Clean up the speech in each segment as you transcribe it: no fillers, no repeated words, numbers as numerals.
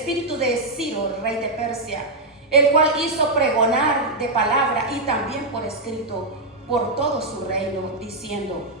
espíritu de Ciro, rey de Persia, el cual hizo pregonar de palabra y también por escrito por todo su reino, diciendo: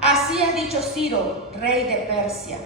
así ha dicho Ciro, rey de Persia: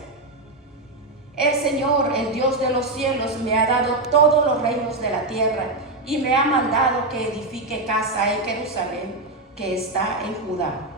el Señor, el Dios de los cielos, me ha dado todos los reinos de la tierra y me ha mandado que edifique casa en Jerusalén, que está en Judá.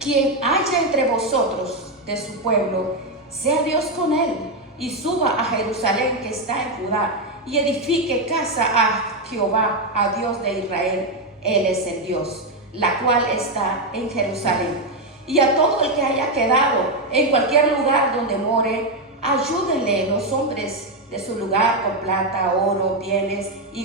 Quien haya entre vosotros de su pueblo, sea Dios con él, y suba a Jerusalén, que está en Judá, y edifique casa a Jehová, a Dios de Israel. Él es el Dios, la cual está en Jerusalén. Y a todo el que haya quedado en cualquier lugar donde more, ayúdenle los hombres de su lugar con plata, oro, bienes y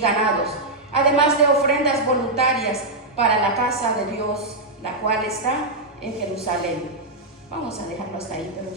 ganados, además de ofrendas voluntarias para la casa de Dios, la cual está en Jerusalén. Vamos a dejarlo hasta ahí, pero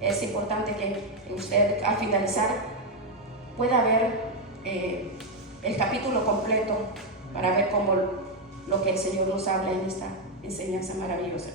es importante que usted, al finalizar, pueda ver el capítulo completo para ver cómo lo que el Señor nos habla en esta enseñanza maravillosa.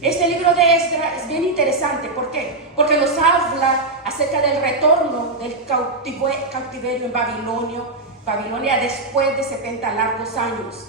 Este libro de Esdras es bien interesante. ¿Por qué? Porque nos habla acerca del retorno del cautiverio en Babilonia después de 70 largos años.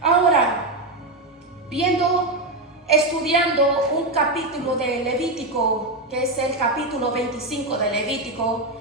Ahora, estudiando un capítulo de Levítico, que es el capítulo 25 de Levítico,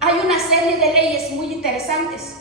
hay una serie de leyes muy interesantes,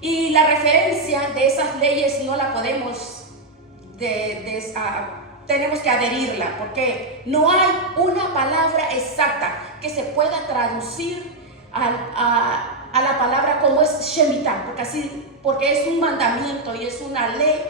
y la referencia de esas leyes no la podemos tenemos que adherirla, porque no hay una palabra exacta que se pueda traducir a la palabra como es Shemitah, porque es un mandamiento y es una ley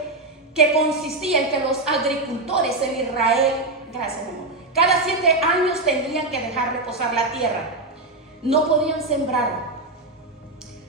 que consistía en que los agricultores en Israel, gracias amor, cada 7 años tendrían que dejar reposar la tierra, no podían sembrar.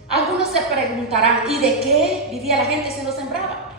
Algunos se preguntarán, ¿y de qué vivía la gente si no sembraba?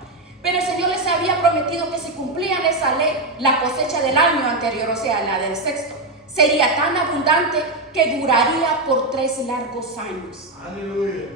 Pero el Señor les había prometido que si cumplían esa ley, la cosecha del año anterior, o sea, la del sexto, sería tan abundante que duraría por 3 largos años. Aleluya.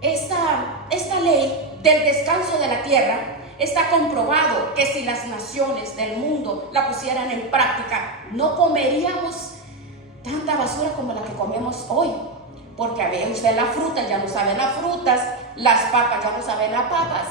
Esta ley del descanso de la tierra está comprobado que si las naciones del mundo la pusieran en práctica, no comeríamos tanta basura como la que comemos hoy. Porque a ver, usted la fruta ya no saben las frutas, las papas ya no saben las papas,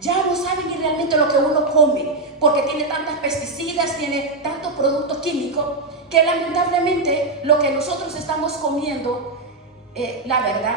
ya no saben ni realmente lo que uno come, porque tiene tantas pesticidas, tiene tanto producto químico, que lamentablemente lo que nosotros estamos comiendo, la verdad,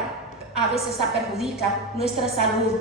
a veces perjudica nuestra salud.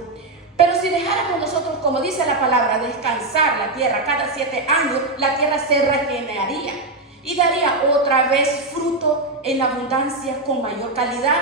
Pero si dejáramos nosotros, como dice la palabra, descansar la tierra cada 7 años, la tierra se regeneraría y daría otra vez fruto en abundancia con mayor calidad.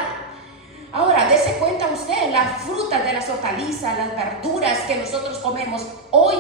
Ahora, dése cuenta usted, las frutas de las hortalizas, las verduras que nosotros comemos hoy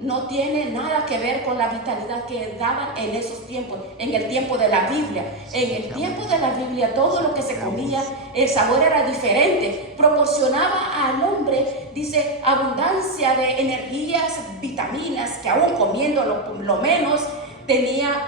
no tiene nada que ver con la vitalidad que daban en esos tiempos, en el tiempo de la Biblia. En el tiempo de la Biblia, todo lo que se comía, el sabor era diferente, proporcionaba al hombre, dice, abundancia de energías, vitaminas, que aún comiendo lo menos, tenía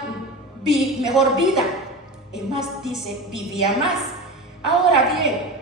mejor vida. Y más dice, vivía más. Ahora bien,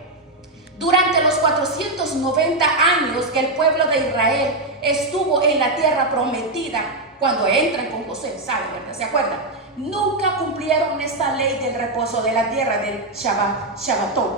durante los 490 años que el pueblo de Israel estuvo en la tierra prometida, cuando entran con José, ¿saben? ¿Se acuerdan? Nunca cumplieron esta ley del reposo de la tierra, del Shabbatón.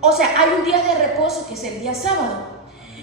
O sea, hay un día de reposo que es el día sábado,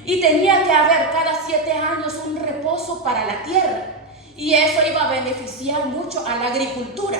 y tenía que haber cada 7 años un reposo para la tierra, y eso iba a beneficiar mucho a la agricultura.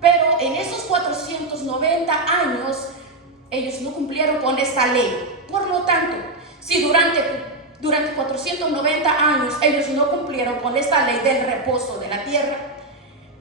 Pero en esos 490 años ellos no cumplieron con esta ley. Por lo tanto, si durante 490 años ellos no cumplieron con esta ley del reposo de la tierra,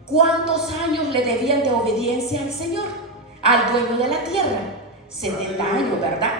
¿cuántos años le debían de obediencia al Señor, al dueño de la tierra? 70 años, ¿verdad?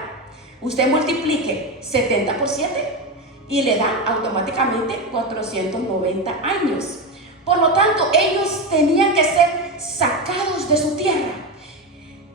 Usted multiplique 70 por 7 y le da automáticamente 490 años. Por lo tanto, ellos tenían que ser sacados de su tierra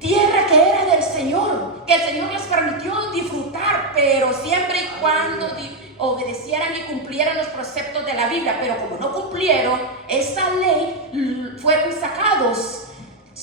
que era del Señor, que el Señor les permitió disfrutar, pero siempre y cuando obedecieran y cumplieran los preceptos de la Biblia. Pero como no cumplieron esta ley, fueron sacados.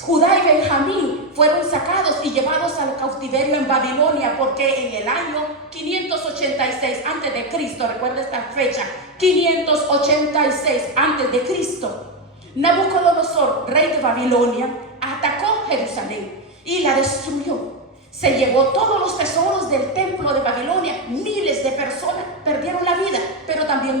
Judá y Benjamín fueron sacados y llevados al cautiverio en Babilonia, porque en el año 586 antes de Cristo, recuerda esta fecha, 586 antes de Cristo, Nabucodonosor, rey de Babilonia, atacó Jerusalén y la destruyó. Se llevó todos los tesoros del templo de Babilonia. Miles de personas perdieron la vida, pero también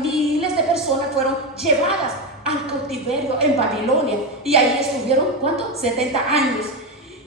miles de personas fueron llevadas al cautiverio en Babilonia. Y ahí estuvieron, ¿cuánto? 70 años.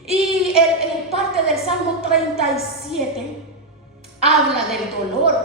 Y el parte del Salmo 37 habla del dolor,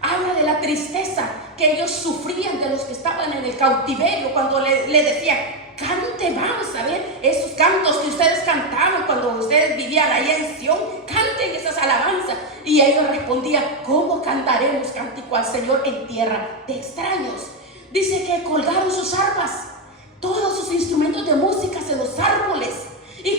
habla de la tristeza que ellos sufrían de los que estaban en el cautiverio, cuando le decían: cante, vamos a ver esos cantos que ustedes cantaban cuando ustedes vivían ahí en Sión, canten esas alabanzas. Y ellos respondían: ¿cómo cantaremos cántico al Señor en tierra de extraños? Dice que colgaron sus arpas, todos sus instrumentos de música en los árboles, y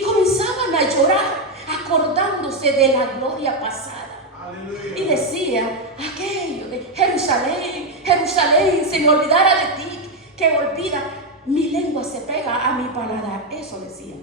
comenzaban a llorar, acordándose de la gloria pasada. Aleluya. Y decían aquello de: Jerusalén, Jerusalén, si me olvidara de ti, que olvida, mi lengua se pega a mi paladar. Eso decían.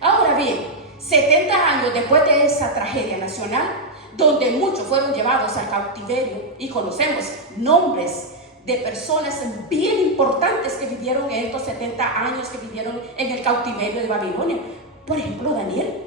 Ahora bien, 70 años después de esa tragedia nacional, donde muchos fueron llevados al cautiverio, y conocemos nombres de personas bien importantes que vivieron en estos 70 años que vivieron en el cautiverio de Babilonia. Por ejemplo, Daniel.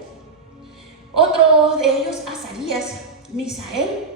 Otro de ellos, Azarías, Misael,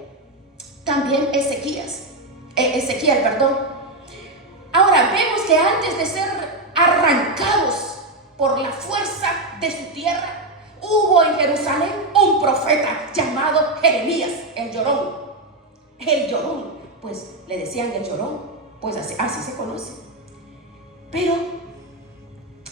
también Ezequiel. Ahora vemos que antes de ser arrancados por la fuerza de su tierra, hubo en Jerusalén un profeta llamado Jeremías, el llorón. El llorón, pues le decían el llorón, pues así se conoce. Pero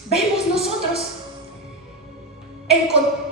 vemos nosotros,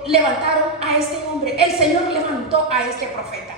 levantaron a este hombre. El Señor levantó a este profeta.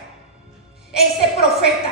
Ese profeta,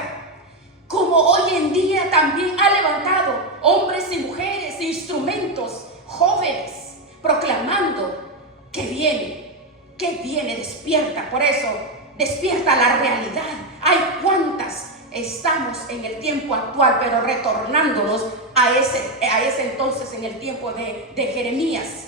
como hoy en día también ha levantado hombres y mujeres, instrumentos, jóvenes, proclamando que viene, despierta. Por eso, despierta la realidad. Hay cuantas estamos en el tiempo actual, pero retornándonos a ese entonces, en el tiempo de Jeremías.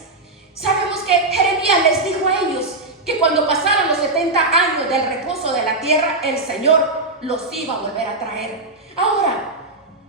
Sabemos que Jeremías les dijo a ellos que cuando pasaran los 70 años del reposo de la tierra, el Señor los iba a volver a traer. Ahora,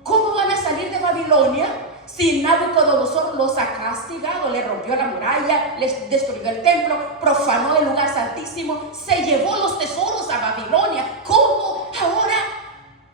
¿cómo van a salir de Babilonia si Nabucodonosor los ha castigado? Le rompió la muralla, les destruyó el templo, profanó el lugar santísimo, se llevó los tesoros a Babilonia. ¿Cómo ahora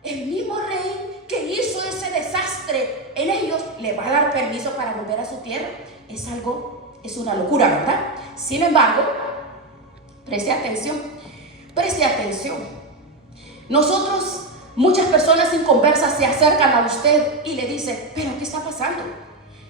el mismo rey que hizo ese desastre en ellos le va a dar permiso para volver a su tierra? Es una locura, ¿verdad? Sin embargo, preste atención. Nosotros, muchas personas inconversas se acercan a usted y le dicen: ¿pero qué está pasando?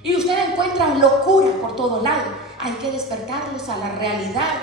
Y usted encuentra locura por todo lado. Hay que despertarlos a la realidad.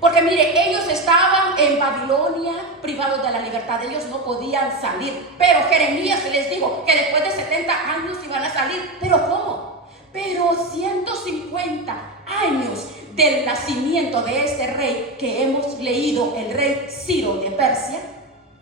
Porque mire, ellos estaban en Babilonia privados de la libertad. Ellos no podían salir. Pero Jeremías les dijo que después de 70 años iban a salir. ¿Pero cómo? Pero 150 años del nacimiento de este rey que hemos leído, el rey Ciro de Persia.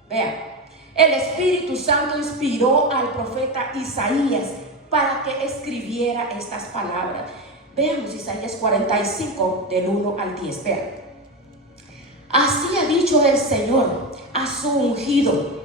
Vean, el Espíritu Santo inspiró al profeta Isaías para que escribiera estas palabras. Veamos Isaías 45 del 1 al 10. Vean: así ha dicho el Señor a su ungido,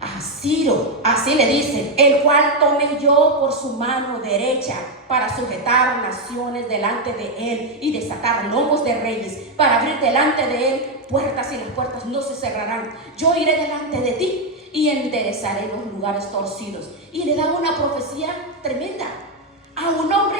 a Ciro, así le dice, el cual tomé yo por su mano derecha para sujetar naciones delante de él y desatar lomos de reyes, para abrir delante de él puertas, y las puertas no se cerrarán. Yo iré delante de ti y enderezaré los lugares torcidos. Y le da una profecía tremenda a un hombre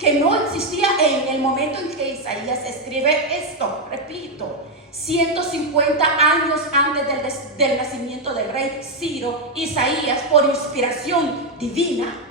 que no existía en el momento en que Isaías escribe esto. Repito, 150 años antes del nacimiento del rey Ciro, Isaías, por inspiración divina,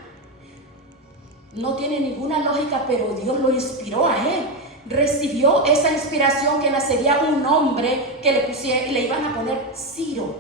no tiene ninguna lógica, pero Dios lo inspiró a él. Recibió esa inspiración que nacería un hombre que le iban a poner Ciro,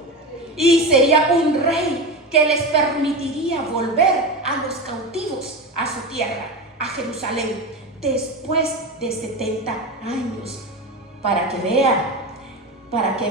y sería un rey que les permitiría volver a los cautivos a su tierra, a Jerusalén, después de 70 años. Para que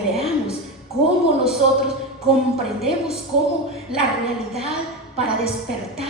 veamos cómo nosotros comprendemos cómo la realidad para despertar.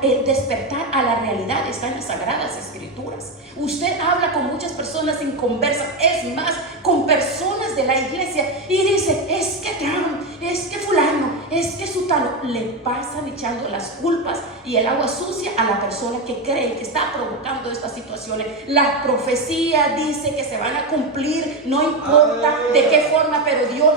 Despertar a la realidad está en las Sagradas Escrituras. Usted habla con muchas personas inconversas, es más, con personas de la iglesia, y dice, es que Trump, es que fulano, es que sutano. Le pasan echando las culpas y el agua sucia a la persona que cree que está provocando estas situaciones. La profecía dice que se van a cumplir, no importa de qué forma, pero Dios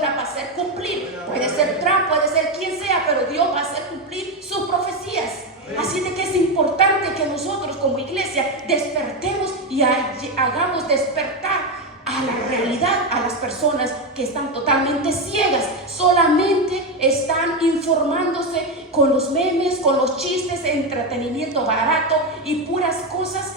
la va a hacer cumplir. Puede ser Trump, puede ser quien sea, pero Dios va a hacer cumplir sus profecías. Así de que es importante que nosotros como iglesia despertemos y hagamos despertar a la realidad a las personas que están totalmente ciegas, solamente están informándose con los memes, con los chistes, entretenimiento barato y puras cosas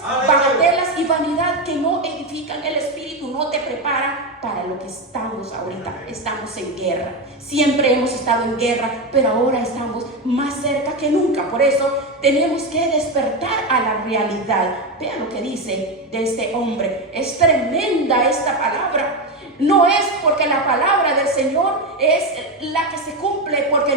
bagatelas y vanidad que no edifican el espíritu, no te preparan para lo que estamos ahorita. Estamos en guerra, siempre hemos estado en guerra, pero ahora estamos más cerca que nunca. Por eso tenemos que despertar a la realidad. Vean lo que dice de este hombre, es tremenda esta palabra. No es porque la palabra del Señor es la que se cumple, porque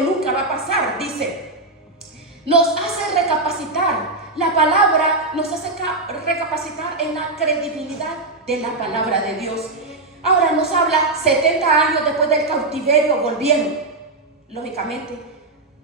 nunca va a pasar. Dice, nos hace recapacitar. La palabra nos hace recapacitar en la credibilidad de la palabra de Dios. Ahora nos habla 70 años después del cautiverio volvieron. Lógicamente,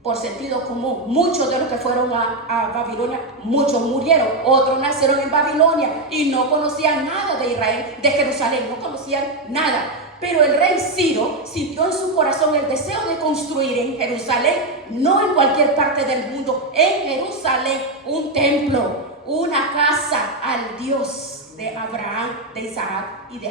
por sentido común, muchos de los que fueron a Babilonia, muchos murieron, otros nacieron en Babilonia y no conocían nada de Israel, de Jerusalén, no conocían nada. Pero el rey Ciro sintió en su corazón el deseo de construir en Jerusalén, no en cualquier parte del mundo, en Jerusalén, un templo, una casa al Dios de Abraham, de Isaac y de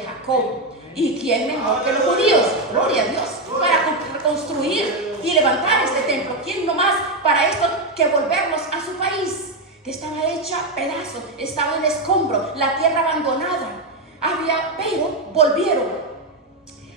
Jacob. ¿Y quién mejor que los judíos? Gloria a Dios, para reconstruir y levantar este templo. ¿Quién nomás para esto que volverlos a su país, que estaba hecha pedazos, estaba en escombro, la tierra abandonada? Pero volvieron.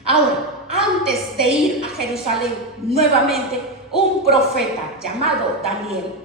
Ahora, antes de ir a Jerusalén nuevamente, un profeta llamado Daniel,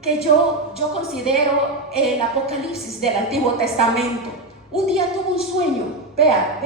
que yo considero el Apocalipsis del Antiguo Testamento, un día tuvo un sueño. Vea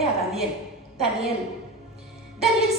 Daniel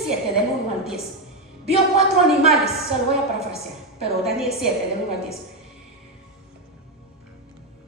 7 del 1 al 10. Vio 4 animales, se lo voy a parafrasear, pero Daniel 7 del 1 al 10.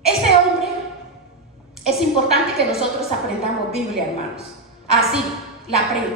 Este hombre, es importante que nosotros aprendamos Biblia, hermanos. Así la aprendo.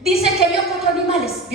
Dice que vio 4 animales,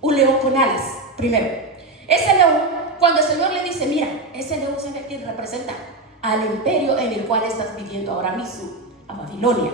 un león con alas, primero. Ese león, cuando el Señor le dice, mira, ese león es el que representa al imperio en el cual estás viviendo ahora mismo, a Babilonia.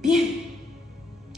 Bien,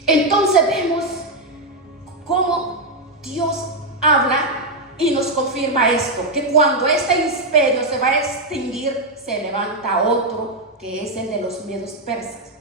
entonces vemos cómo Dios habla y nos confirma esto, que cuando este imperio se va a extinguir, se levanta otro, que es el de los medos persas.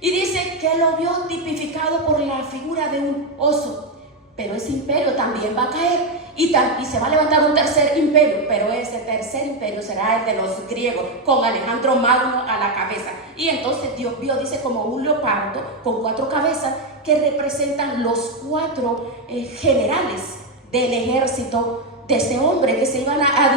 Y dice que lo vio tipificado por la figura de un oso, pero ese imperio también va a caer. Y se va a levantar un tercer imperio, pero ese tercer imperio será el de los griegos, con Alejandro Magno a la cabeza. Y entonces Dios vio, dice, como un leopardo con 4 cabezas que representan los 4 generales del ejército de ese hombre, que se iban a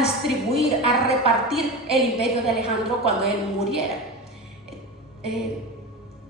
distribuir, a repartir el imperio de Alejandro cuando él muriera.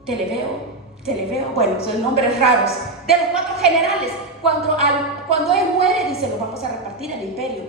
Televeo, bueno, son nombres raros, de los 4 generales. Cuando él muere, dice, lo vamos a repartir el imperio.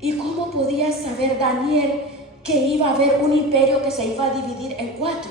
¿Y cómo podía saber Daniel que iba a haber un imperio que se iba a dividir en 4?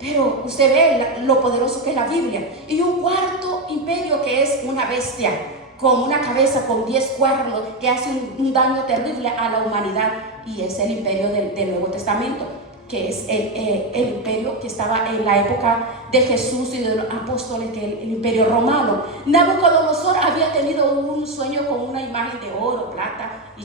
Pero usted ve lo poderoso que es la Biblia. Y un 4 imperio que es una bestia, con una cabeza con 10 cuernos, que hace un daño terrible a la humanidad. Y es el imperio del Nuevo Testamento, que es el imperio que estaba en la época de Jesús y de los apóstoles, que es el imperio romano. Nabucodonosor había tenido un sueño con una imagen de oro, plata y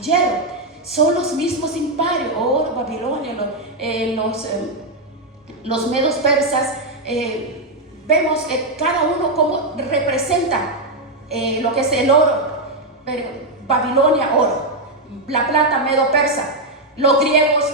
hierro. Son los mismos imperios, oro, Babilonia, los medos persas. Vemos cada uno como representa lo que es el oro, pero Babilonia, oro, la plata, medo persa, los griegos,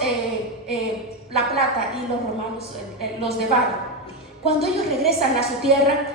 la plata, y los romanos, los de barro. Cuando ellos regresan a su tierra,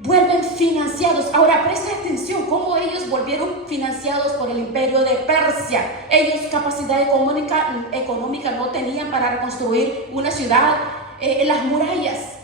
vuelven financiados. Ahora presta atención cómo ellos volvieron financiados por el imperio de Persia. Ellos capacidad económica no tenían para reconstruir una ciudad, las murallas.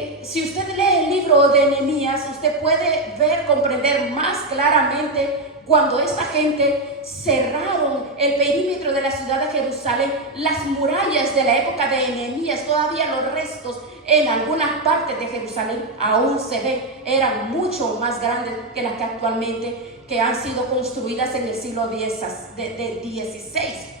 si usted lee el libro de Nehemías, usted puede ver, comprender más claramente cuando esta gente cerraron el perímetro de la ciudad de Jerusalén. Las murallas de la época de Nehemías, todavía los restos en algunas partes de Jerusalén aún se ven, eran mucho más grandes que las que actualmente que han sido construidas en el siglo XVI.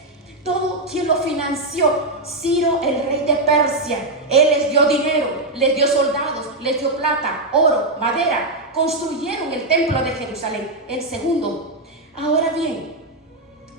Todo quien lo financió, Ciro, el rey de Persia. Él les dio dinero, les dio soldados, les dio plata, oro, madera. Construyeron el templo de Jerusalén, el segundo. Ahora bien,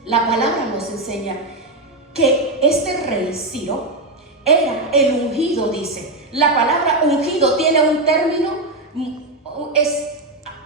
la palabra nos enseña que este rey Ciro era el ungido, dice. La palabra ungido tiene un término,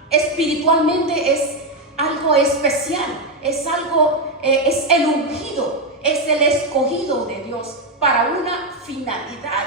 espiritualmente es algo especial, es algo, es el ungido. Es el escogido de Dios para una finalidad.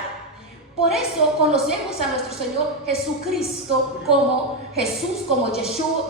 Por eso conocemos a nuestro Señor Jesucristo como Jesús, como Yeshua,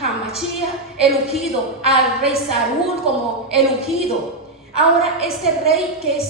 Hamashiach, el ungido, al rey Saúl como el ungido. Ahora este rey que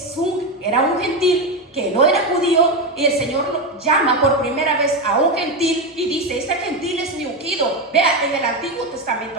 era un gentil, que no era judío, y el Señor lo llama por primera vez a un gentil y dice: este gentil es mi ungido. Vea, en el Antiguo Testamento,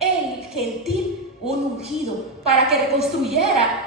el gentil, un ungido, para que reconstruyera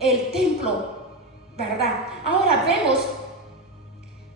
el templo, ¿verdad? Ahora vemos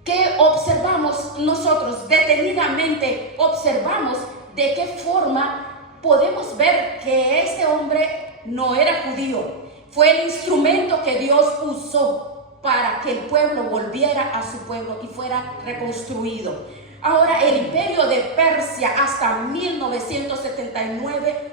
que observamos nosotros, detenidamente observamos de qué forma podemos ver que este hombre no era judío. Fue el instrumento que Dios usó para que el pueblo volviera a su pueblo y fuera reconstruido. Ahora el imperio de Persia hasta 1979,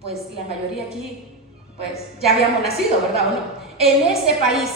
pues la mayoría aquí pues ya habíamos nacido, ¿verdad o no? En ese país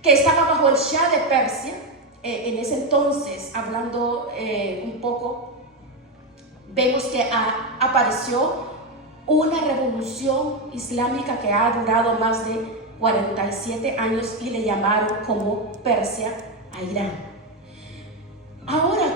que estaba bajo el Shah de Persia, en ese entonces, hablando un poco, vemos que apareció una revolución islámica que ha durado más de 47 años y le llamaron como Persia a Irán. Ahora,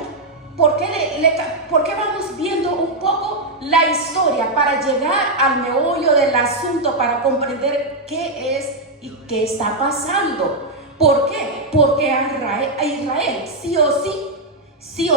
¿por qué vamos viendo un poco la historia para llegar al meollo del asunto, para comprender qué es y qué está pasando? ¿Por qué? Porque a Israel sí o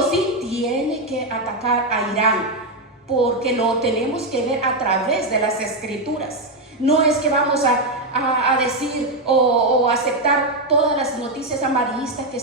sí tiene que atacar a Irán, porque lo tenemos que ver a través de las Escrituras. No es que vamos a decir o aceptar todas las noticias amarillistas que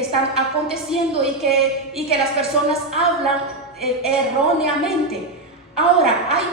están aconteciendo y que las personas hablan erróneamente. Ahora, hay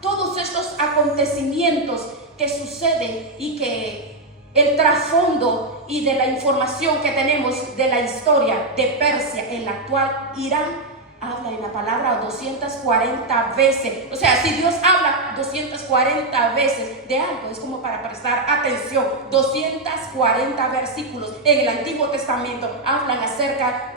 todos estos acontecimientos que suceden y que el trasfondo y de la información que tenemos de la historia de Persia en la actual Irán habla en la palabra 240 veces. O sea, si Dios habla 240 veces de algo, es como para prestar atención. 240 versículos en el Antiguo Testamento hablan acerca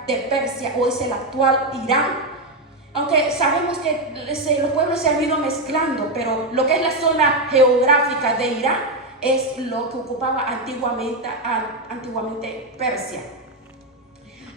de Persia, o es el actual Irán. Aunque sabemos que los pueblos se han ido mezclando, pero lo que es la zona geográfica de Irán es lo que ocupaba antiguamente Persia.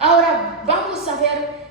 Ahora vamos a ver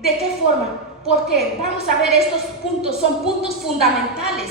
de qué forma, porque vamos a ver estos puntos, son puntos fundamentales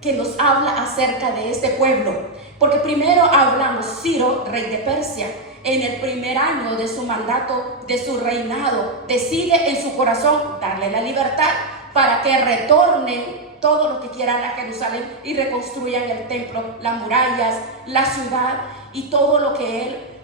que nos habla acerca de este pueblo. Porque primero hablamos, Ciro, rey de Persia, en el primer año de su mandato, de su reinado, decide en su corazón darle la libertad para que retornen todo lo que quieran a Jerusalén y reconstruyan el templo, las murallas, la ciudad y todo lo que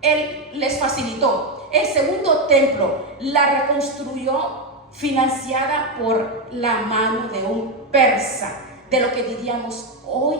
él les facilitó. El segundo templo la reconstruyó financiada por la mano de un persa, de lo que diríamos hoy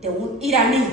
de un iraní.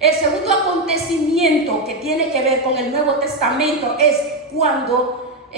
El segundo acontecimiento que tiene que ver con el Nuevo Testamento es cuando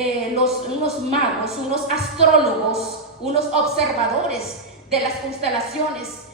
unos magos, unos astrólogos, unos observadores de las constelaciones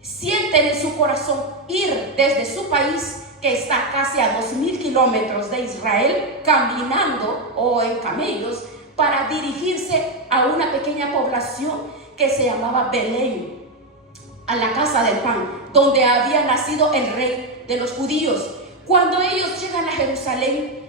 sienten en su corazón ir desde su país, que está casi a 2000 kilómetros de Israel, caminando o en camellos, para dirigirse a una pequeña población que se llamaba Belén, a la casa del pan, donde había nacido el rey de los judíos. Cuando ellos llegan a Jerusalén,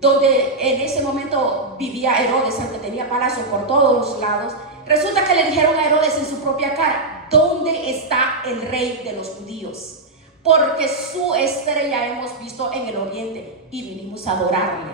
donde en ese momento vivía Herodes, aunque tenía palacio por todos los lados, resulta que le dijeron a Herodes en su propia cara: ¿dónde está el rey de los judíos? porque su estrella hemos visto en el oriente y vinimos a adorarle.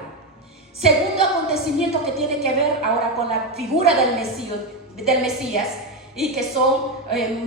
Segundo acontecimiento que tiene que ver ahora con la figura del Mesías, y que son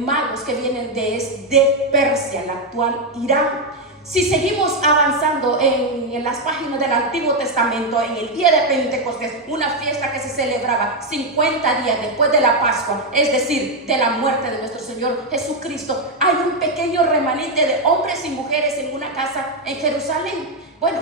magos que vienen de Persia, la actual Irán. Si seguimos avanzando en las páginas del Antiguo Testamento, en el día de Pentecostés, una fiesta que se celebraba 50 días después de la Pascua, es decir, de la muerte de nuestro Señor Jesucristo, hay un pequeño remanente de hombres y mujeres en una casa en Jerusalén. Bueno,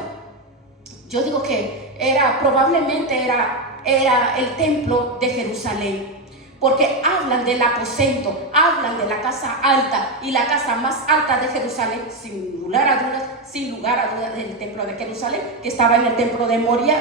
yo digo que probablemente era el templo de Jerusalén, porque hablan del aposento, hablan de la casa alta, y la casa más alta de Jerusalén, sin lugar a dudas, del templo de Jerusalén, que estaba en el templo de Moria.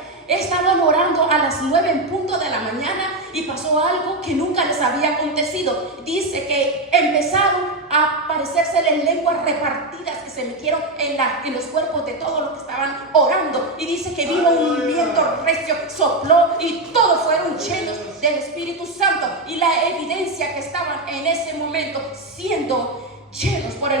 Estaban orando a las 9 en punto de la mañana y pasó algo que nunca les había acontecido. Dice que empezaron a aparecérseles lenguas repartidas que se metieron en los cuerpos de todos los que estaban orando. Y dice que vino un viento recio, sopló y todos fueron llenos del Espíritu Santo. Y la evidencia que estaban en ese momento siendo llenos por el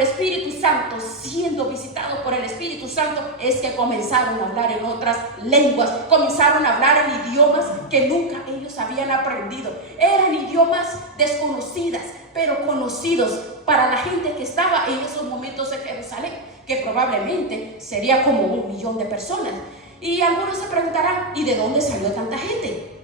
Espíritu Santo, siendo visitados por el Espíritu Santo, es que comenzaron a hablar en otras lenguas, comenzaron a hablar en idiomas que nunca ellos habían aprendido. Eran idiomas desconocidas, pero conocidos para la gente que estaba en esos momentos en Jerusalén, que probablemente sería como 1 millón de personas. Y algunos se preguntarán, ¿y de dónde salió tanta gente?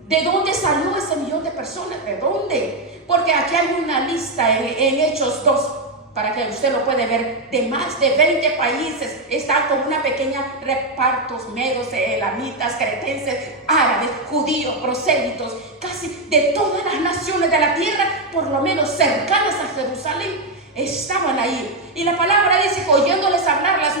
¿De dónde salió ese 1 millón de personas? ¿De dónde? Porque aquí hay una lista en Hechos 2, para que usted lo puede ver, de más de 20 países. Están con una pequeña repartos, medos, elamitas, cretenses, árabes, judíos, prosélitos, casi de todas las naciones de la tierra, por lo menos cercanas a Jerusalén, estaban ahí. Y la palabra dice que oyéndoles hablar las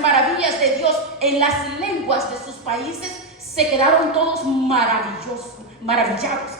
maravillas de Dios en las lenguas de sus países, se quedaron todos maravillados,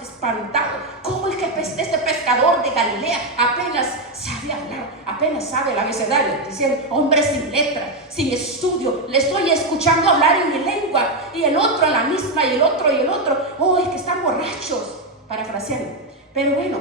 espantados. ¿Cómo es que este pescador de Galilea apenas sabe hablar, apenas sabe el abecedario? Dicen, hombre sin letra, sin estudio, le estoy escuchando hablar en mi lengua, y el otro a la misma, y el otro, oh, es que están borrachos, parafraseando. Pero bueno,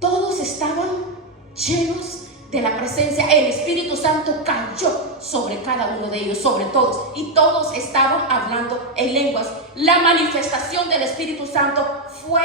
todos estaban llenos de la presencia. El Espíritu Santo cayó sobre cada uno de ellos, sobre todos, y todos estaban hablando en lenguas. La manifestación del Espíritu Santo fue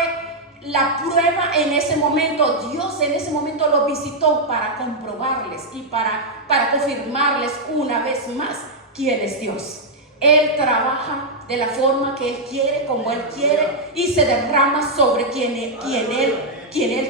la prueba en ese momento. Dios en ese momento los visitó para comprobarles y para confirmarles una vez más quién es Dios. Él trabaja de la forma que Él quiere, como Él quiere, y se derrama sobre quien Él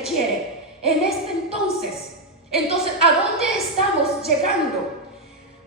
quiere. En este entonces, ¿a dónde estamos llegando?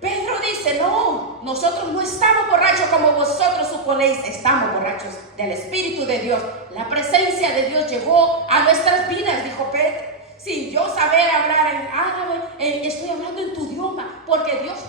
Pedro dice, no, nosotros no estamos borrachos como vosotros suponéis, estamos borrachos del Espíritu de Dios. La presencia de Dios llegó a nuestras vidas, dijo Pedro. Sin yo saber hablar en árabe, estoy hablando en tu idioma, porque Dios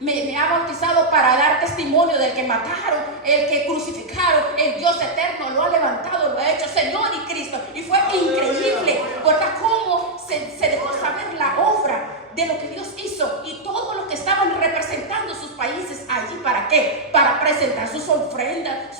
me ha bautizado para dar testimonio del que mataron, el que crucificaron, el Dios eterno lo ha levantado, lo ha hecho Señor y Cristo. Y fue increíble, porque cómo se dejó saber la obra de lo que Dios hizo, y todos los que estaban representando sus países allí. ¿Para qué? Para presentar sus ofrendas,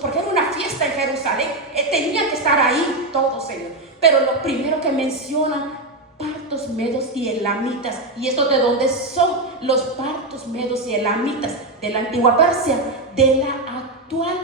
porque era una fiesta en Jerusalén, tenían que estar ahí todos ellos. Pero lo primero que mencionan, partos, medos y elamitas. ¿Y esto de dónde son? Los partos, medos y elamitas de la antigua Persia, de la actual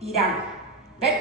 Irán. ¿Ven?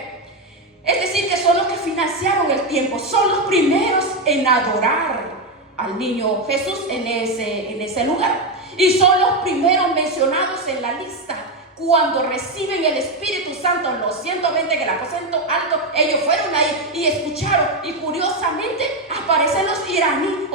Es decir, que son los que financiaron el tiempo, son los primeros en adorar al niño Jesús en ese lugar, y son los primeros mencionados en la lista. Cuando reciben el Espíritu Santo, los 120 en el aposento alto, ellos fueron ahí y escucharon, y curiosamente aparecen los iraníes,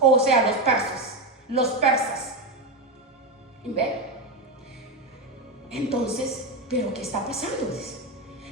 o sea, los persas. ¿Ven? Entonces, ¿pero qué está pasando?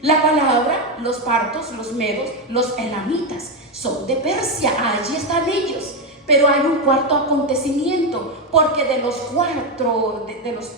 La palabra, los partos, los medos, los elamitas, son de Persia, allí están ellos. Pero hay un cuarto acontecimiento, porque de los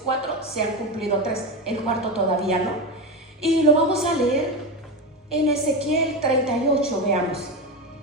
cuatro se han cumplido 3, el cuarto todavía no. Y lo vamos a leer en Ezequiel 38, veamos,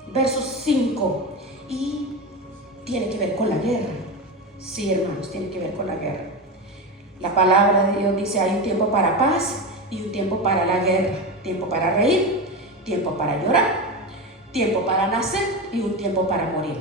versos 5, y tiene que ver con la guerra. Sí, hermanos, tiene que ver con la guerra. La palabra de Dios dice, hay un tiempo para paz y un tiempo para la guerra, tiempo para reír, tiempo para llorar. tiempo para nacer y un tiempo para morir.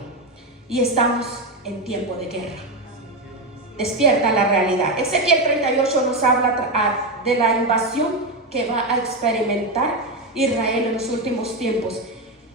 Y estamos en tiempo de guerra. Despierta la realidad. Ezequiel 38 nos habla de la invasión que va a experimentar Israel en los últimos tiempos.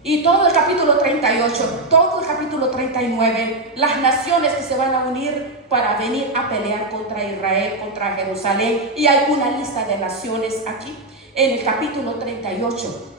Y todo el capítulo 38, todo el capítulo 39, las naciones que se van a unir para venir a pelear contra Israel, contra Jerusalén. Y hay una lista de naciones aquí. En el capítulo 38,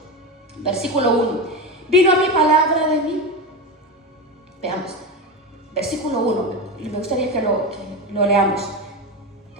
versículo 1. Vino a mi palabra de mí. Veamos. Versículo 1. Me gustaría que lo leamos.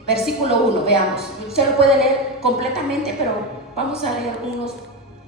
Versículo 1, veamos. Usted lo puede leer completamente, pero vamos a leer unos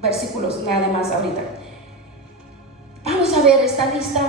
versículos nada más ahorita. Vamos a ver esta lista.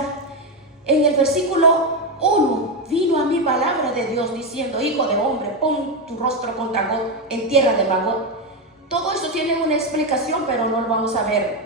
En el versículo 1, vino a mi palabra de Dios diciendo: hijo de hombre, pon tu rostro contra Gog en tierra de Magog. Todo esto tiene una explicación, pero no lo vamos a ver.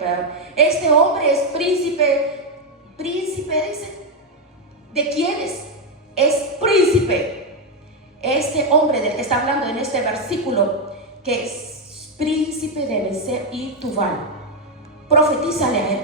Este hombre es príncipe. Príncipe, dice. ¿De quién es? Es príncipe. Este hombre del que está hablando en este versículo, que es príncipe de Beser y Tubal, profetízale a él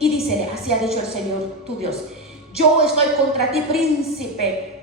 y dícele: así ha dicho el Señor tu Dios, yo estoy contra ti, príncipe,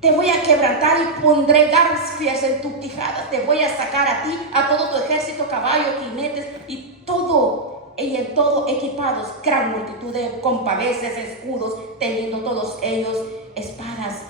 te voy a quebrantar y pondré garfias en tu quijada, te voy a sacar a ti, a todo tu ejército, caballos, jinetes y todo, y en todo equipados, gran multitud de compaveses, escudos, teniendo todos ellos espadas.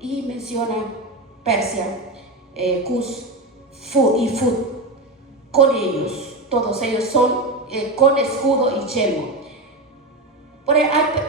Y menciona Persia, Cus, Fud y Fud. Con ellos, todos ellos son con escudo y yelmo.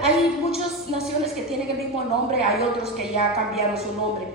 Hay muchas naciones que tienen el mismo nombre, hay otros que ya cambiaron su nombre,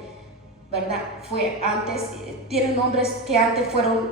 ¿verdad? Fue antes, tienen nombres que antes fueron,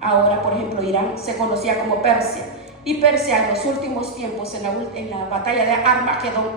ahora por ejemplo Irán se conocía como Persia. Y Persia en los últimos tiempos, en la batalla de Armagedón,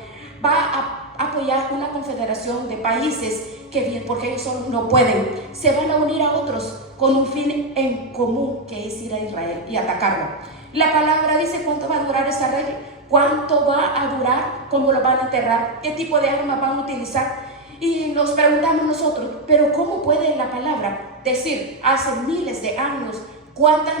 va a apoyar una confederación de países que bien, porque ellos solos no pueden, se van a unir a otros con un fin en común, que es ir a Israel y atacarlo. La palabra dice cuánto va a durar esa regla, cuánto va a durar, cómo lo van a enterrar, qué tipo de armas van a utilizar. Y nos preguntamos nosotros, pero ¿cómo puede la palabra decir hace miles de años cuántas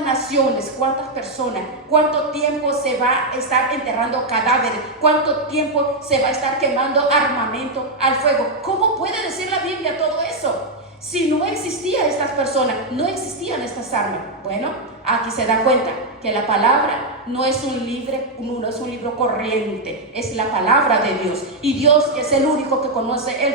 naciones, cuántas personas, cuánto tiempo se va a estar enterrando cadáveres, cuánto tiempo se va a estar quemando armamento al fuego? ¿Cómo puede decir la Biblia todo eso? Si no existían estas personas, no existían estas armas. Bueno, aquí se da cuenta que la palabra no es un libro corriente, es la palabra de Dios. Y Dios, que es el único que conoce el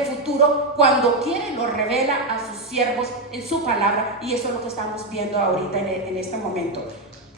futuro, cuando quiere lo revela a sus siervos en su palabra. Y eso es lo que estamos viendo ahorita en este momento.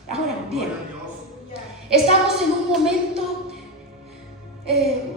Ahora bien, estamos en un momento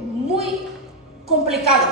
muy complicado.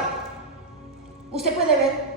Usted puede ver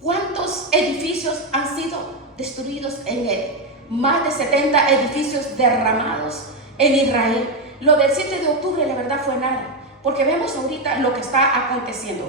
cuántos edificios han sido destruidos en él. Más de 70 edificios derramados en Israel. Lo del 7 de octubre la verdad fue nada, porque vemos ahorita lo que está aconteciendo.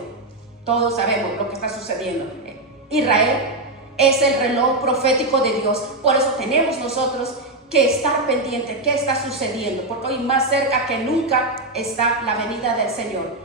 Todos sabemos lo que está sucediendo. Israel es el reloj profético de Dios. Por eso tenemos nosotros que estar pendientes qué está sucediendo, porque hoy más cerca que nunca está la venida del Señor.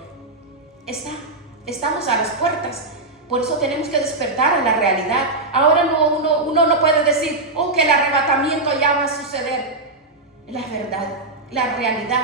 Estamos a las puertas. Por eso tenemos que despertar a la realidad. Ahora uno no puede decir, que el arrebatamiento ya va a suceder. La verdad, la realidad.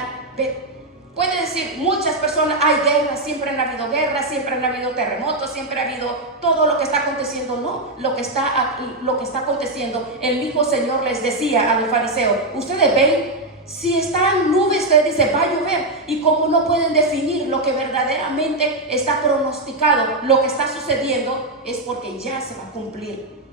Puede decir muchas personas, hay guerras, siempre han habido guerras, siempre han habido terremotos, siempre ha habido todo lo que está aconteciendo. No, lo que está aconteciendo, el mismo Señor les decía a los fariseos, ustedes ven, si están nubes, usted dice, va a llover. Y como no pueden definir lo que verdaderamente está pronosticado, lo que está sucediendo, es porque ya se va a cumplir.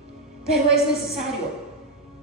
Pero es necesario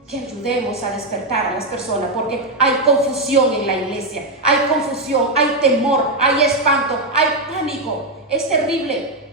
que ayudemos a despertar a las personas, porque hay confusión en la iglesia, hay confusión, hay temor, hay espanto, hay pánico. Es terrible.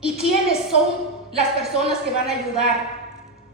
¿Y quiénes son las personas que van a ayudar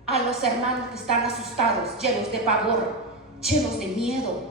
a los hermanos que están asustados, llenos de pavor, llenos de miedo?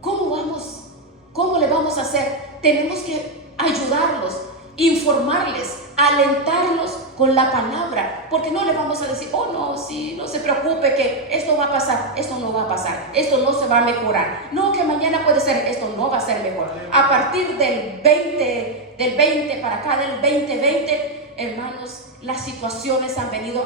¿Cómo le vamos a hacer? Tenemos que ayudarlos, informarles, alentarlos con la palabra, porque no le vamos a decir, no, sí, no se preocupe que esto va a pasar, esto no va a pasar, esto no se va a mejorar, no, que mañana puede ser, esto no va a ser mejor. A partir del 20 para acá, del 2020, hermanos, las situaciones han venido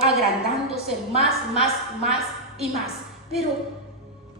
agrandándose más y más. Pero,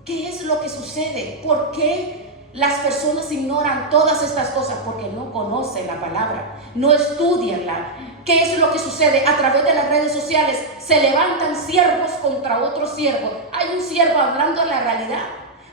¿qué es lo que sucede? ¿Por qué las personas ignoran todas estas cosas? Porque no conocen la palabra, no estudianla. ¿Qué es lo que sucede? A través de las redes sociales se levantan siervos contra otros siervos. Hay un siervo hablando la realidad,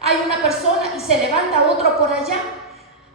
hay una persona y se levanta otro por allá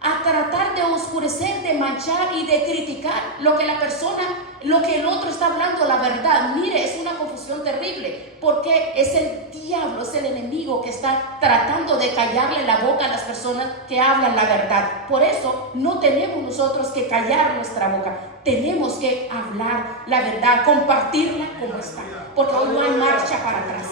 a tratar de oscurecer, de manchar y de criticar lo que la persona, lo que el otro está hablando, la verdad. Mire, es una confusión terrible, porque es el diablo, es el enemigo que está tratando de callarle la boca a las personas que hablan la verdad. Por eso no tenemos nosotros que callar nuestra boca, tenemos que hablar la verdad, compartirla como está, porque hoy no hay marcha para atrás.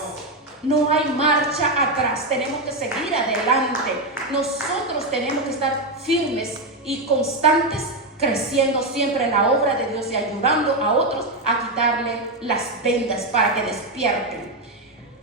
No hay marcha atrás, tenemos que seguir adelante. Nosotros tenemos que estar firmes y constantes, creciendo siempre en la obra de Dios y ayudando a otros a quitarle las vendas para que despierten.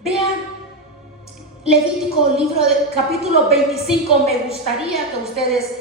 Vean Levítico, libro de capítulo 25. Me gustaría que ustedes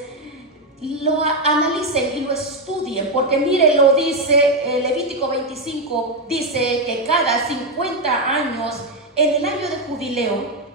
lo analicen y lo estudien, porque mire, lo dice Levítico 25, dice que cada 50 años, en el año de jubileo,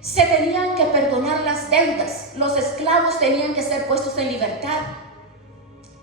se tenían que perdonar las deudas. Los esclavos tenían que ser puestos en libertad.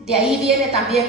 De ahí viene también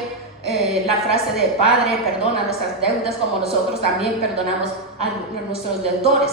la frase de Padre, perdona nuestras deudas como nosotros también perdonamos a nuestros deudores.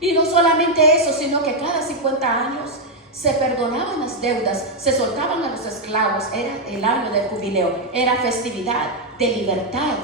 Y no solamente eso, sino que cada 50 años se perdonaban las deudas, se soltaban a los esclavos. Era el año del jubileo, era festividad de libertad.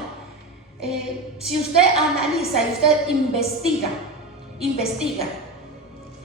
Si usted analiza y usted investiga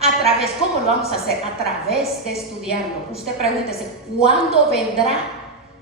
a través, ¿cómo lo vamos a hacer? A través de estudiarlo. Usted pregúntese, ¿cuándo vendrá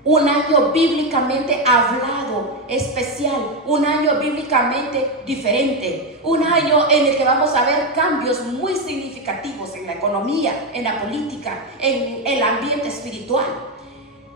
un año bíblicamente hablado, especial? Un año bíblicamente diferente, un año en el que vamos a ver cambios muy significativos en la economía, en la política, en el ambiente espiritual.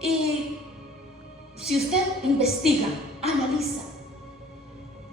Y si usted investiga, analiza,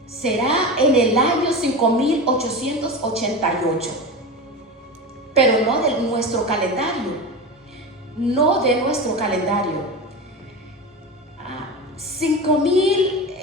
será en el año 5888, pero no de nuestro calendario, Ah, 5000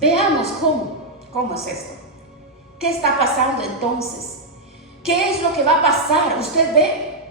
veamos cómo es esto. ¿Qué está pasando entonces? ¿Qué es lo que va a pasar? Usted ve,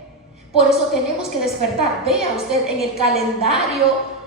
por eso tenemos que despertar. Vea usted en el calendario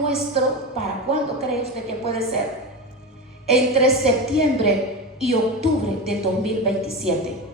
nuestro, ¿para cuándo cree usted que puede ser? Entre septiembre y octubre del 2027.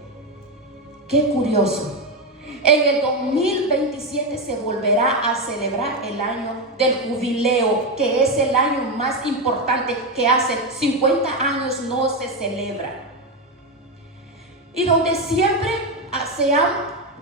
Qué curioso. En el 2027 se volverá a celebrar el año del jubileo, que es el año más importante, que hace 50 años no se celebra. Y donde siempre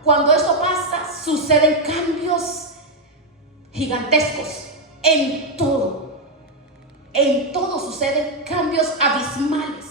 cuando esto pasa, suceden cambios gigantescos en todo suceden cambios abismales,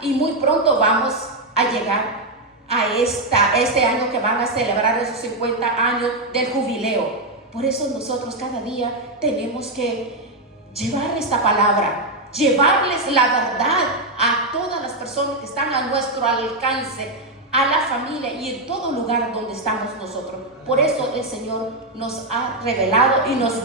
y muy pronto vamos a llegar a este año que van a celebrar esos 50 años del jubileo. Por eso nosotros cada día tenemos que llevar esta palabra, llevarles la verdad a todas las personas que están a nuestro alcance, a la familia y en todo lugar donde estamos nosotros. Por eso el Señor nos ha revelado y nos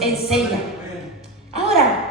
enseña. Ahora,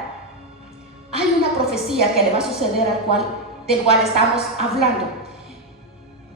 hay una profecía que le va a suceder del cual estamos hablando.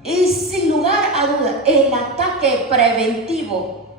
Y sin lugar a duda, el ataque preventivo.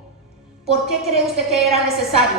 ¿Por qué cree usted que era necesario?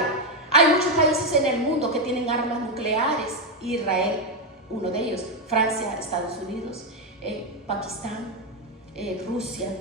Hay muchos países en el mundo que tienen armas nucleares. Israel, uno de ellos. Francia, Estados Unidos, Pakistán, Rusia.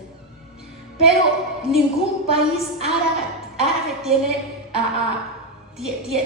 Pero ningún país árabe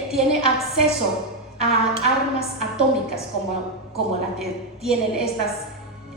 tiene acceso a armas atómicas como la que tienen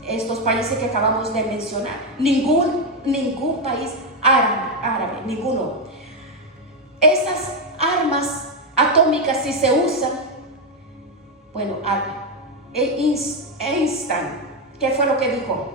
estos países que acabamos de mencionar. Ningún país árabe, ninguno. Esas armas atómicas, si se usan, bueno, Einstein, ¿qué fue lo que dijo?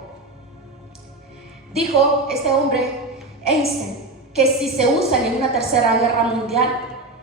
Dijo este hombre, Einstein, que si se usan en una tercera guerra mundial,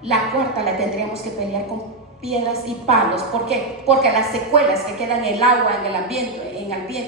la cuarta la tendríamos que pelear con piedras y palos. ¿Por qué? Porque las secuelas que quedan en el agua, en el ambiente,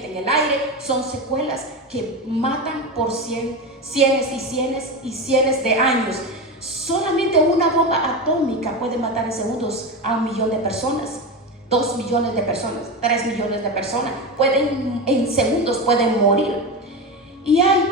en el aire, son secuelas que matan por cienes y cienes de años. Solamente una bomba atómica puede matar en segundos a 1 millón de personas, 2 millones de personas, 3 millones de personas. En segundos pueden morir. Y hay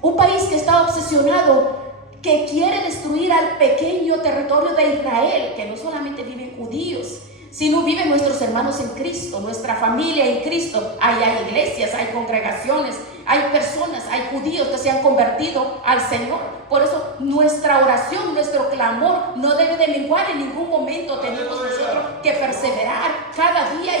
un país que está obsesionado, que quiere destruir al pequeño territorio de Israel, que no solamente viven judíos, sino viven nuestros hermanos en Cristo, nuestra familia en Cristo. Hay iglesias, hay congregaciones, hay personas, hay judíos que se han convertido al Señor. Por eso nuestra oración, nuestro clamor no debe de menguar en ningún momento. Tenemos nosotros que perseverar cada día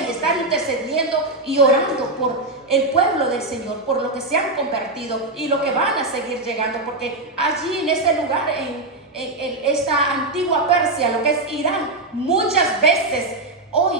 y estar intercediendo y orando por el pueblo del Señor, por lo que se han convertido y lo que van a seguir llegando, porque allí en este lugar, en esta antigua Persia, lo que es Irán, muchas veces hoy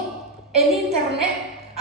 en internet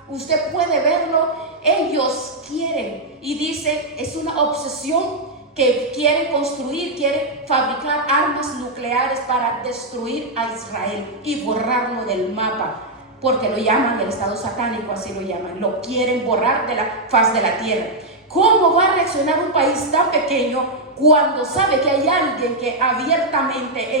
usted puede verlo. Ellos quieren, y dice, es una obsesión, que quieren construir, quieren fabricar armas nucleares para destruir a Israel y borrarlo del mapa, porque lo llaman el Estado satánico, así lo llaman. Lo quieren borrar de la faz de la tierra. ¿Cómo va a reaccionar un país tan pequeño cuando sabe que hay alguien que abiertamente,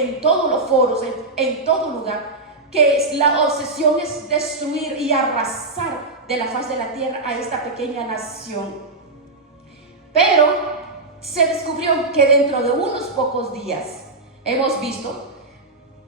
en todos los foros, en todo lugar, que la obsesión es destruir y arrasar de la faz de la tierra a esta pequeña nación? Pero se descubrió que dentro de unos pocos días hemos visto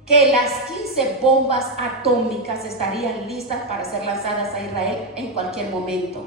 que las 15 bombas atómicas estarían listas para ser lanzadas a Israel en cualquier momento.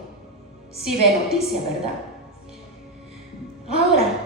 Si ve noticia, ¿verdad? Ahora,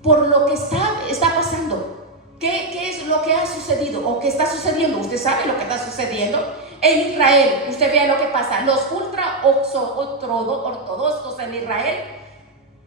por lo que está pasando, ¿qué es lo que ha sucedido o qué está sucediendo? Usted sabe lo que está sucediendo en Israel. Usted ve lo que pasa. Los ultra ortodoxos en Israel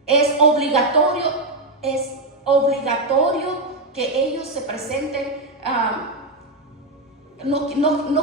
es obligatorio que ellos se presenten. No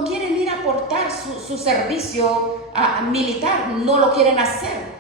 quieren ir a aportar su servicio militar, no lo quieren hacer.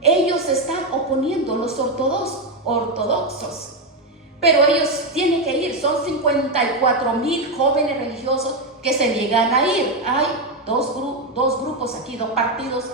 Ellos se están oponiendo, los ortodoxos, pero ellos tienen que ir. Son 54,000 jóvenes religiosos que se niegan a ir. Hay dos grupos aquí, dos partidos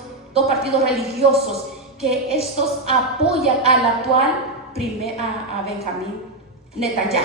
religiosos, que estos apoyan al actual a Benjamín Netanyahu.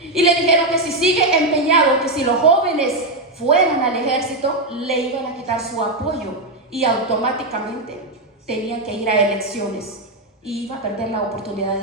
Y le dijeron que si sigue empeñado, que si los jóvenes fueran al ejército, le iban a quitar su apoyo y automáticamente tenían que ir a elecciones y iba a perder la oportunidad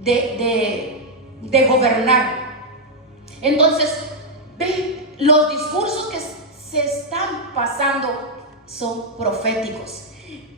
de gobernar. Entonces, ve, los discursos que se están pasando son proféticos.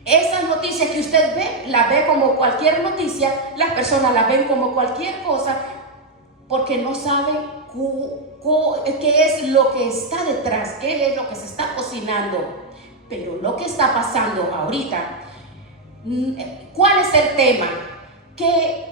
Esas noticias que usted ve, la ve como cualquier noticia, las personas la ven como cualquier cosa, porque no saben qué es lo que está detrás, qué es lo que se está cocinando. Pero lo que está pasando ahorita, ¿cuál es el tema? Que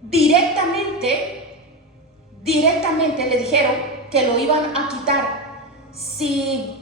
directamente le dijeron que lo iban a quitar si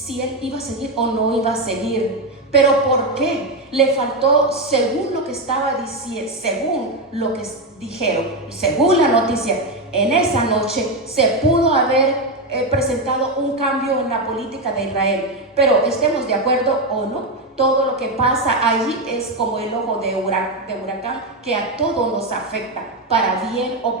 él iba a seguir o no iba a seguir. ¿Pero por qué? Le faltó, según lo que estaba diciendo, según lo que dijeron, según la noticia, en esa noche se pudo haber presentado un cambio en la política de Israel. Pero estemos de acuerdo o no, todo lo que pasa allí es como el ojo de huracán que a todos nos afecta, para bien o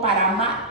para mal.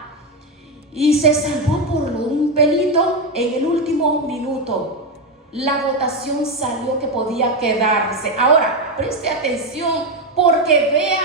Y se salvó por un pelito en el último minuto. La votación salió que podía quedarse. Ahora, preste atención, porque vea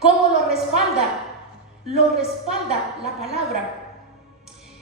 cómo lo respalda la palabra.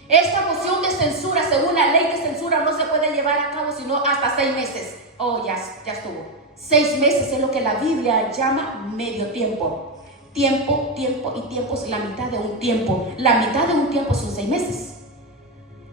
Esta moción de censura, según la ley de censura, no se puede llevar a cabo sino hasta 6 meses. Ya estuvo. 6 meses es lo que la Biblia llama medio tiempo. Tiempo y tiempo es la mitad de un tiempo. La mitad de un tiempo son 6 meses.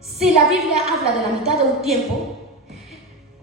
Si la Biblia habla de la mitad de un tiempo,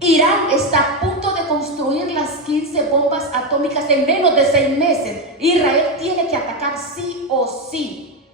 Irán está a punto de construir las 15 bombas atómicas en menos de 6 meses. Israel tiene que atacar sí o sí.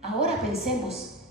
Ahora pensemos,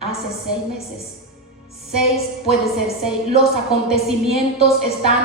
hace 6 meses, 6, puede ser 6, los acontecimientos están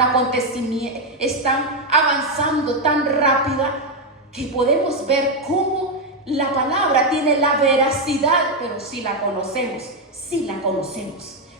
avanzando tan rápida que podemos ver cómo la palabra tiene la veracidad, pero si la conocemos.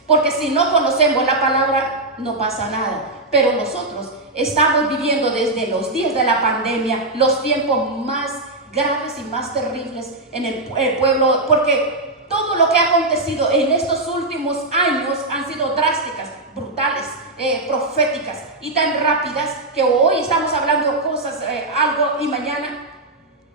Porque si no conocemos la palabra, no pasa nada. Pero nosotros estamos viviendo desde los días de la pandemia los tiempos más graves y más terribles en el pueblo, porque todo lo que ha acontecido en estos últimos años han sido drásticas, brutales, proféticas y tan rápidas que hoy estamos hablando cosas, algo, y mañana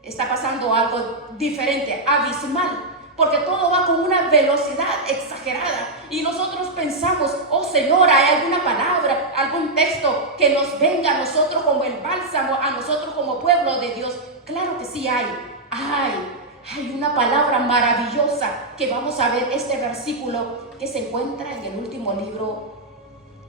está pasando algo diferente, abismal. Porque todo va con una velocidad exagerada y nosotros pensamos, oh Señor, ¿hay alguna palabra, algún texto que nos venga a nosotros como el bálsamo, a nosotros como pueblo de Dios? Claro que sí hay. Hay una palabra maravillosa que vamos a ver, este versículo que se encuentra en el último libro,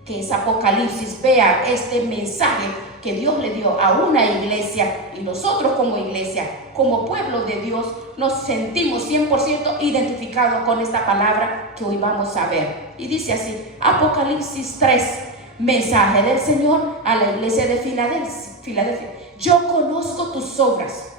que es Apocalipsis. Vea este mensaje que Dios le dio a una iglesia, y nosotros como iglesia, como pueblo de Dios, nos sentimos 100% identificados con esta palabra que hoy vamos a ver. Y dice así, Apocalipsis 3, mensaje del Señor a la iglesia de Filadelfia. Yo conozco tus obras.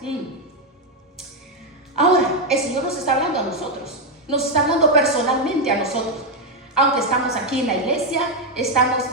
Ahora, el Señor nos está hablando a nosotros, nos está hablando personalmente a nosotros. Aunque estamos aquí en la iglesia,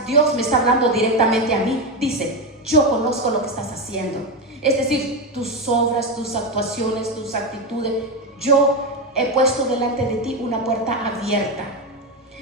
Dios me está hablando directamente a mí. Dice, yo conozco lo que estás haciendo. Es decir, tus obras, tus actuaciones, tus actitudes. Yo he puesto delante de ti una puerta abierta,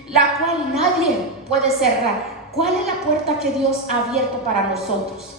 la cual nadie puede cerrar. ¿Cuál es la puerta que Dios ha abierto para nosotros?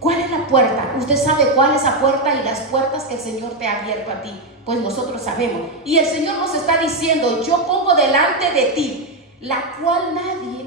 ¿Cuál es la puerta? Usted sabe cuál es esa puerta y las puertas que el Señor te ha abierto a ti. Pues nosotros sabemos. Y el Señor nos está diciendo, yo pongo delante de ti, la cual nadie,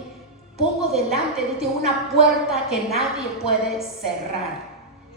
pongo delante de ti una puerta que nadie puede cerrar.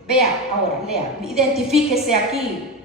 Vea, ahora, lea, identifíquese aquí.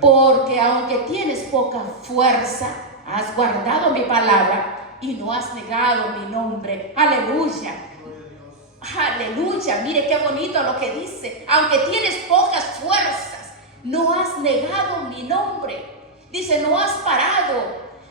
Porque aunque tienes poca fuerza, has guardado mi palabra y no has negado mi nombre. Aleluya. Aleluya, mire qué bonito lo que dice. Aunque tienes pocas fuerzas, no has negado mi nombre. Dice, no has parado.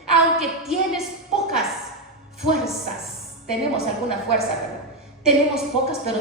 Aunque tienes pocas fuerzas. Tenemos alguna fuerza, ¿verdad? Tenemos pocas, pero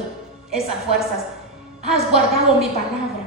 esas fuerzas. Has guardado mi palabra.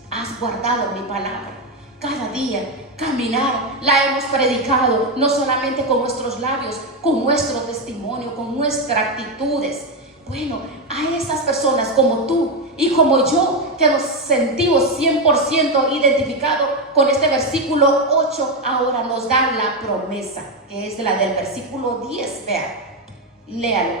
Has guardado mi palabra. Cada día caminar, la hemos predicado, no solamente con nuestros labios, con nuestro testimonio, con nuestras actitudes. Bueno, hay esas personas como tú y como yo que nos sentimos 100% identificados con este versículo 8. Ahora nos dan la promesa, que es la del versículo 10. Vea, léalo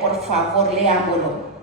por favor, leámoslo.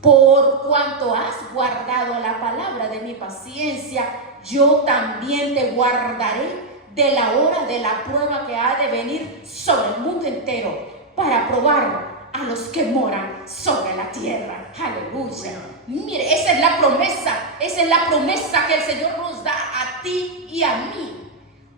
Por cuanto has guardado la palabra de mi paciencia, yo también te guardaré de la hora de la prueba que ha de venir sobre el mundo entero, para probar a los que moran sobre la tierra. Aleluya. Mire, esa es la promesa que el Señor nos da a ti y a mí.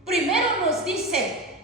Primero nos dice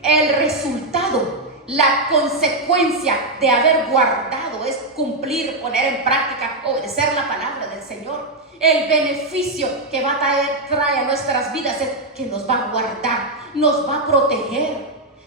el resultado, la consecuencia de haber guardado es cumplir, poner en práctica, obedecer la palabra del Señor. El beneficio que va a traer a nuestras vidas es que nos va a guardar, nos va a proteger.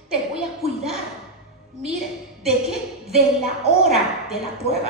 Te voy a cuidar. Mire, ¿de qué? De la hora de la prueba.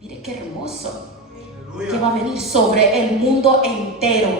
Mire qué hermoso. Aleluya. Que va a venir sobre el mundo entero.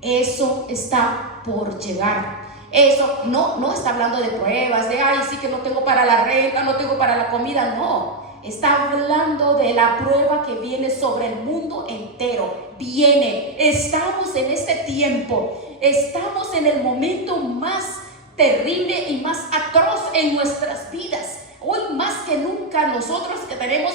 Eso está por llegar. Eso no está hablando de pruebas, de ay, sí que no tengo para la renta, no tengo para la comida, no. Está hablando de la prueba que viene sobre el mundo entero. Viene, estamos en este tiempo, estamos en el momento más terrible y más atroz en nuestras vidas. Hoy más que nunca nosotros que tenemos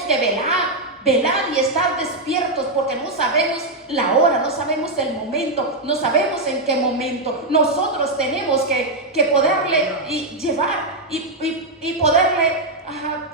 que velar y estar despiertos, porque no sabemos la hora, no sabemos el momento, no sabemos en qué momento. Nosotros tenemos que poderle y llevar y poderle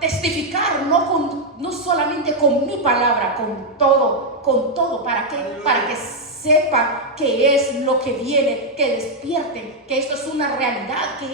testificar, no solamente con mi palabra, con todo. ¿Para qué? Para que sepa que es lo que viene, que despierten, que esto es una realidad, que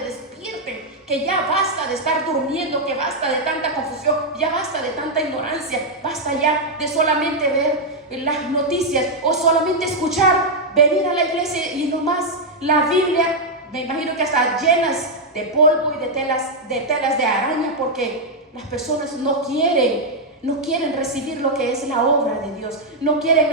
despierten, que ya basta de estar durmiendo, que basta de tanta confusión, ya basta de tanta ignorancia, basta ya de solamente ver las noticias o solamente escuchar, venir a la iglesia y nomás la Biblia, me imagino que hasta llenas de polvo y de telas de araña, porque las personas no quieren recibir lo que es la obra de Dios, no quieren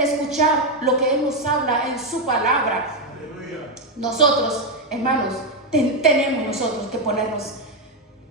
escuchar lo que Él nos habla en su palabra. Aleluya. Nosotros, hermanos, tenemos nosotros que ponernos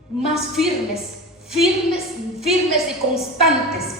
más firmes y constantes,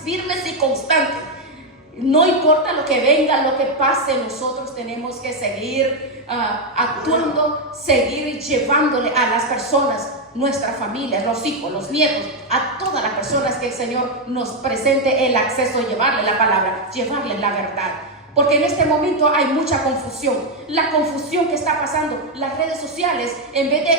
No importa lo que venga, lo que pase, nosotros tenemos que seguir actuando, seguir llevándole a las personas, nuestras familias, los hijos, los nietos, a todas las personas que el Señor nos presente el acceso, llevarle la palabra, llevarle la verdad. Porque en este momento hay mucha confusión. La confusión que está pasando, las redes sociales, en vez de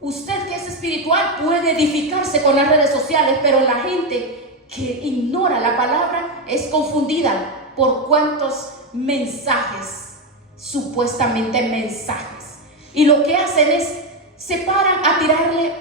usted que es espiritual puede edificarse con las redes sociales, pero la gente que ignora la palabra es confundida por cuantos mensajes, supuestamente mensajes. Y lo que hacen es, se paran a tirarle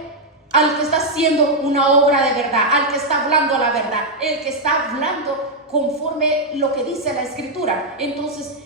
al que está haciendo una obra de verdad, al que está hablando la verdad, el que está hablando conforme lo que dice la Escritura. Entonces,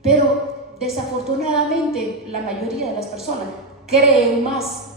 pero desafortunadamente la mayoría de las personas creen más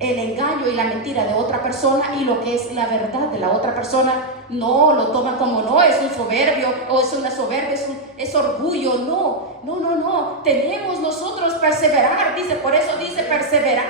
el engaño y la mentira de otra persona, y lo que es la verdad de la otra persona no lo toman como no, es un soberbio o es una soberbia, es orgullo. No, tenemos nosotros perseverar, dice, por eso dice perseverar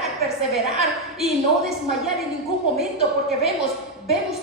y no desmayar en ningún momento, porque vemos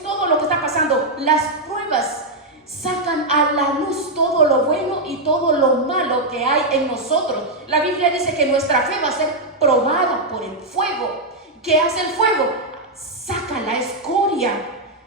todo lo que está pasando. Las pruebas sacan a la luz todo lo bueno y todo lo malo que hay en nosotros. La Biblia dice que nuestra fe va a ser probada por el fuego. ¿Qué hace el fuego? Saca la escoria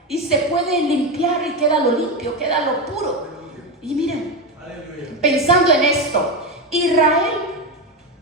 y se puede limpiar y queda lo limpio, queda lo puro. Y miren, pensando en esto, Israel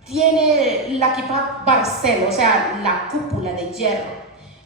tiene la Kippah Barcel, o sea, la cúpula de hierro,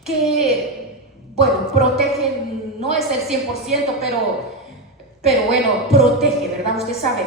que, bueno, protege, no es el 100%, pero bueno, protege, ¿verdad? Usted sabe,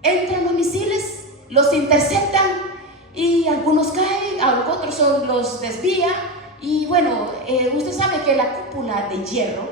entran los misiles, los interceptan, y algunos caen, otros los desvían. Y bueno, usted sabe que la cúpula de hierro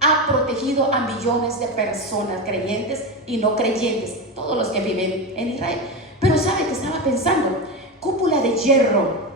ha protegido a millones de personas, creyentes y no creyentes, todos los que viven en Israel. Pero sabe que estaba pensando, cúpula de hierro.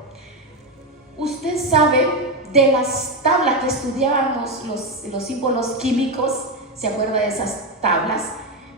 Usted sabe de las tablas que estudiábamos, los símbolos químicos, ¿se acuerda de esas tablas?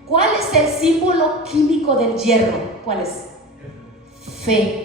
¿Cuál es el símbolo químico del hierro? ¿Cuál es? Fe.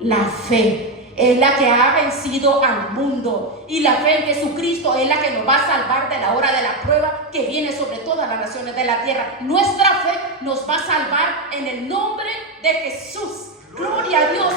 La fe es la que ha vencido al mundo, y la fe en Jesucristo es la que nos va a salvar de la hora de la prueba que viene sobre todas las naciones de la tierra. Nuestra fe nos va a salvar en el nombre de Jesús. Gloria a Dios,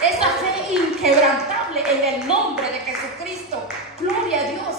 esa fe inquebrantable en el nombre de Jesucristo. Gloria a Dios,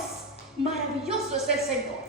maravilloso es el Señor.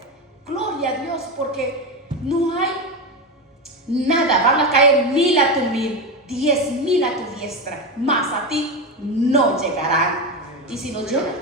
Gloria a Dios, porque no hay nada, van a caer 1000 a tu 1000, 10,000 a tu diestra, mas a ti no llegarán. Y si no llegan,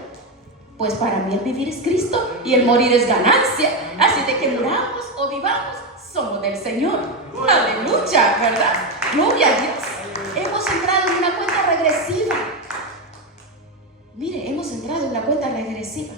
pues para mí el vivir es Cristo y el morir es ganancia. Así de que muramos o vivamos, somos del Señor. Aleluya, ¿verdad? Gloria a Dios. Hemos entrado en una cuenta regresiva. Mire, hemos entrado en una cuenta regresiva.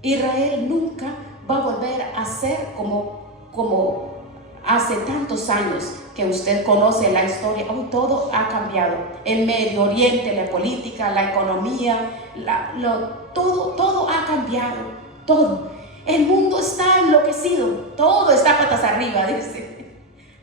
Israel nunca va a volver a ser como hace tantos años que usted conoce la historia. Hoy todo ha cambiado. El Medio Oriente, la política, la economía, todo ha cambiado. Todo. El mundo está enloquecido. Todo está patas arriba, dice.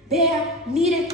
Vea, miren,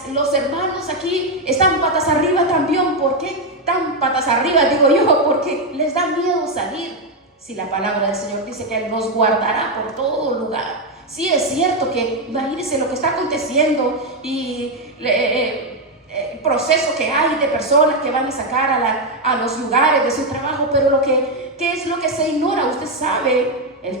los hermanos aquí están patas arriba también. ¿Por qué están patas arriba? Digo yo, porque les da miedo salir. Si la palabra del Señor dice que Él nos guardará por todo lugar. Sí, es cierto que imagínense lo que está aconteciendo y el proceso que hay de personas que van a sacar a los lugares de su trabajo, pero ¿qué es lo que se ignora? Usted sabe, el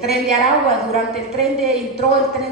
Tren de Aragua, entró el Tren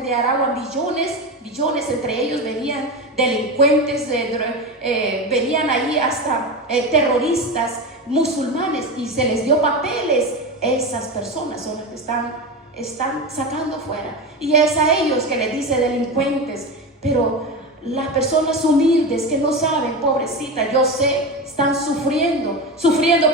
de Aragua, billones, entre ellos venían delincuentes, venían ahí hasta terroristas musulmanes, y se les dio papeles. Esas personas son las que están sacando fuera, y es a ellos que les dice delincuentes. Pero las personas humildes que no saben, pobrecita, yo sé, están sufriendo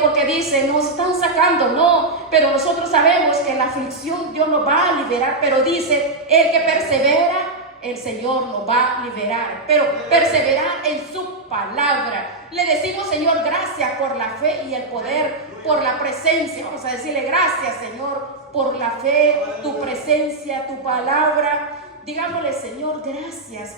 porque dicen, nos están sacando, no, pero nosotros sabemos que en la aflicción Dios nos va a liberar. Pero dice, el que persevera, el Señor nos va a liberar, pero perseverar en su palabra. Le decimos, Señor, gracias por la fe y el poder, por la presencia. Vamos a decirle gracias, Señor, por la fe, tu presencia, tu palabra. Digámosle, Señor, gracias,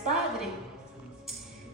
Padre.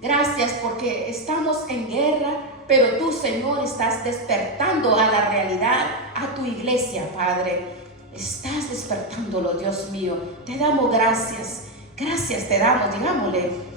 Gracias porque estamos en guerra, pero tú, Señor, estás despertando a la realidad a tu iglesia, Padre. Estás despertándolo, Dios mío. Te damos gracias. Gracias te damos.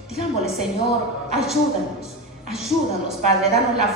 Digámosle, Señor, ayúdanos, Padre. Danos la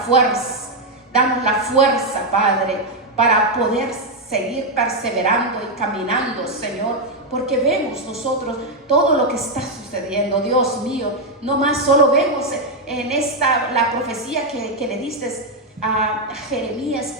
fuerza, Padre, para poder seguir perseverando y caminando, Señor, porque vemos nosotros todo lo que está sucediendo, Dios mío. No más solo vemos en la profecía que le diste a Jeremías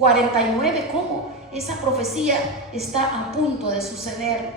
49, cómo esa profecía está a punto de suceder.